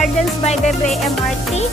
Gardens by the Bay MRT.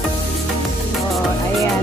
Oh, ayan.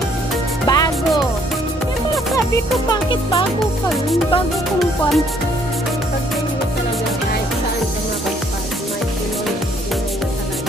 Bago. Kaya sabi ko, bakit bago pa? Bago kong kwan. Pag hindi talaga kahit saan ka mapagpag, may Pinoy na talaga.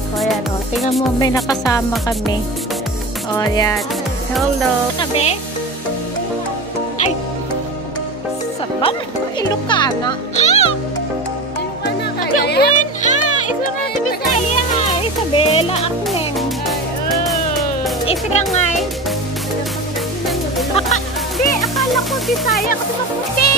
O, ayan, o. Tingnan mo, may nakasama kami. O, ayan. Hello. Sabi? Ay! Sabang? Ilocana. Ah! Ilocana ka, Gawin! Ah! Isa nga sa Bisaya. Isabela, Akneng. Israngay. Di, akala ko Bisaya kasi maputi.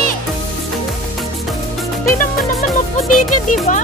Tingnan mo naman maputi niya, di ba?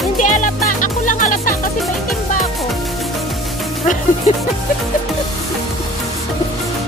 Hindi alata. Ako lang alata kasi maitim ba ako?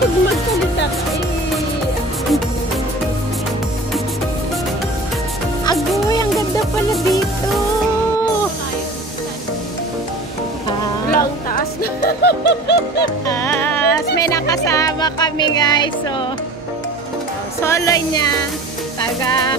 Pag magsalita ka, Agoy, ang ganda pala dito. lang taas na. May nakasama kami guys. So, solo niya. Taga,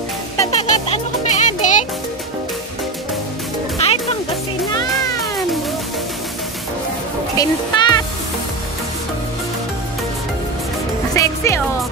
ano kami adik? Ay, Pangasinan. Pintas. Sexy oh.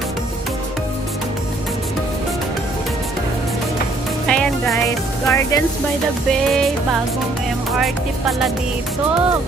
Ayan guys, Gardens by the Bay, bagong MRT pala dito.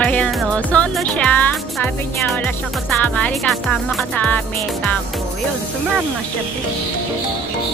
Ayan o, solo siya. Sabi niya wala siya kasama. Hindi kasama ka sa amin. Tako, yun, sumama siya.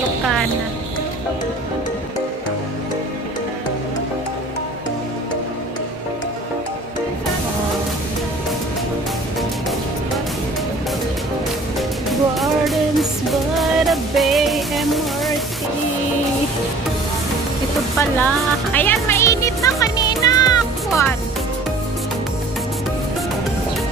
Lucana. Gardens by the Bay MRT. Ito pala. Ayan, mainit na kanina. Kwan.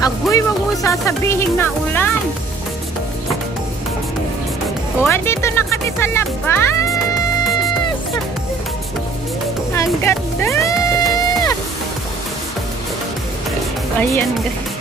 Agoy, wag mo sasabihin na ulan. O, dito na kami sa labas. Ang ganda. Ayan, guys.